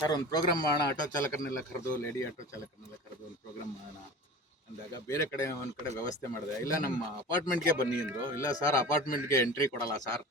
Sir ಒಂದು program ಮಾಡೋಣ, auto ಚಾಲಕರನ್ನೆಲ್ಲ ಕರೆದು, ಲೇಡಿ ಆಟೋ ಚಾಲಕರನ್ನೆಲ್ಲ ಕರೆದು ಒಂದು ಪ್ರೋಗ್ರಾಮ್ ಮಾಡೋಣ ಅಂದಾಗ ಬೇರೆ ಕಡೆ ಒಂದು ಕಡೆ ವ್ಯವಸ್ಥೆ ಮಾಡಿದೆ. ಇಲ್ಲ ನಮ್ಮ ಅಪಾರ್ಟ್ಮೆಂಟ್ಗೆ ಬನ್ನಿ ಅಂದರು. ಇಲ್ಲ ಸರ್ ಅಪಾರ್ಟ್ಮೆಂಟ್ಗೆ ಎಂಟ್ರಿ ಕೊಡಲ್ಲ ಸರ್,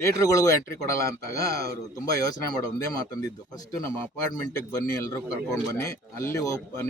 ಥಿಯೇಟ್ರುಗಳಿಗೂ ಎಂಟ್ರಿ ಕೊಡಲ್ಲ ಅಂತಾಗ ಅವರು ತುಂಬ ಯೋಚನೆ ಮಾಡೋ ಒಂದೇ ಮಾತಂದಿದ್ದು, ಫಸ್ಟು ನಮ್ಮ ಅಪಾರ್ಟ್ಮೆಂಟಿಗೆ ಬನ್ನಿ, ಎಲ್ಲರೂ ಕರ್ಕೊಂಡು ಬನ್ನಿ, ಅಲ್ಲಿ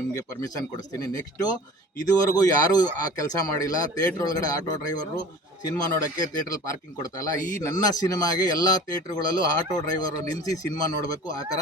ನಿಮಗೆ ಪರ್ಮಿಷನ್ ಕೊಡಿಸ್ತೀನಿ. ನೆಕ್ಸ್ಟು ಇದುವರೆಗೂ ಯಾರೂ ಆ ಕೆಲಸ ಮಾಡಿಲ್ಲ. ಥಿಯೇಟ್ರ್ ಒಳಗಡೆ ಆಟೋ ಡ್ರೈವರು ಸಿನಿಮಾ ನೋಡೋಕ್ಕೆ ಥಿಯೇಟ್ರಲ್ಲಿ ಪಾರ್ಕಿಂಗ್ ಕೊಡ್ತಾಯಿಲ್ಲ. ಈ ನನ್ನ ಸಿನಿಮಾಗೆ ಎಲ್ಲ ಥಿಯೇಟ್ರುಗಳಲ್ಲೂ ಆಟೋ ಡ್ರೈವರು ನಿಲ್ಲಿಸಿ ಸಿನಿಮಾ ನೋಡಬೇಕು. ಆ ಥರ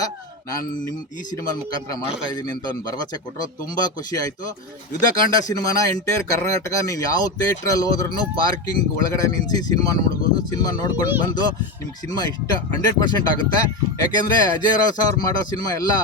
ನಾನು ಈ ಸಿನಿಮಾದ ಮುಖಾಂತರ ಮಾಡ್ತಾ ಇದ್ದೀನಿ ಅಂತ ಒಂದು ಭರವಸೆ ಕೊಟ್ಟರು. ತುಂಬ ಖುಷಿ ಆಯಿತು. ಯುದ್ಧಕಾಂಡ ಸಿನಿಮಾನ ಎಂಟೈರ್ ಕರ್ನಾಟಕ ನೀವು ಯಾವ ಥಿಯೇಟ್ರಲ್ಲಿ ಹೋದ್ರೂ ಪಾರ್ಕಿಂಗ್ ಒಳಗಡೆ ನಿಲ್ಲಿಸಿ ಸಿನಿಮಾ ನೋಡ್ಬೋದು. ಸಿನಿಮಾ ನೋಡ್ಕೊಂಡು ಬಂದು ನಿಮ್ಗೆ ಸಿನಿಮಾ ಇಷ್ಟ 100% ಆಗುತ್ತೆ. ಯಾಕೆಂದರೆ ಅಜಯ್ ರಾವ್ ಸರ್ ಮಾಡೋ ಸಿನಿಮಾ ಎಲ್ಲ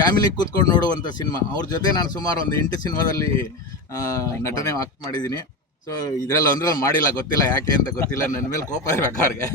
ಫ್ಯಾಮಿಲಿಗೆ ಕೂತ್ಕೊಂಡು ನೋಡುವಂಥ ಸಿನಿಮಾ. ಅವ್ರ ಜೊತೆ ನಾನು ಸುಮಾರು ಒಂದು 8 ಸಿನಿಮಾದಲ್ಲಿ ನಟನೆ ಆಕ್ಟ್ ಮಾಡಿದ್ದೀನಿ. ಸೊ ಇದರಲ್ಲಿ ಒಂದ್ರಲ್ಲಿ ಮಾಡಿಲ್ಲ, ಗೊತ್ತಿಲ್ಲ ಯಾಕೆ ಅಂತ ಗೊತ್ತಿಲ್ಲ, ನನ್ನ ಮೇಲೆ ಕೋಪ ಇರಬೇಕು ಅವ್ರಿಗೆ.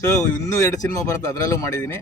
ಸೊ ಇನ್ನೂ 2 ಸಿನಿಮಾ ಬರುತ್ತೆ, ಅದರಲ್ಲೂ ಮಾಡಿದ್ದೀನಿ.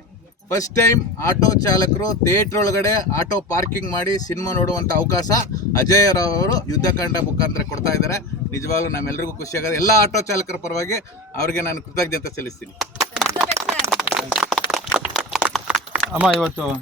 ಫಸ್ಟ್ ಟೈಮ್ ಆಟೋ ಚಾಲಕರು ಥಿಯೇಟ್ರ್ ಒಳಗಡೆ ಆಟೋ ಪಾರ್ಕಿಂಗ್ ಮಾಡಿ ಸಿನಿಮಾ ನೋಡುವಂಥ ಅವಕಾಶ ಅಜಯ್ ರಾವ್ ಅವರು ಯುದ್ಧಕಾಂಡ ಮುಖಾಂತರ ಕೊಡ್ತಾ ಇದ್ದಾರೆ. ನಿಜವಾಗ್ಲೂ ನಮ್ಮೆಲ್ಲರಿಗೂ ಖುಷಿಯಾಗುತ್ತೆ. ಎಲ್ಲ ಆಟೋ ಚಾಲಕರ ಪರವಾಗಿ ಅವರಿಗೆ ನಾನು ಕೃತಜ್ಞತೆ ಸಲ್ಲಿಸ್ತೀನಿ. ಅಮ್ಮ, ಇವತ್ತು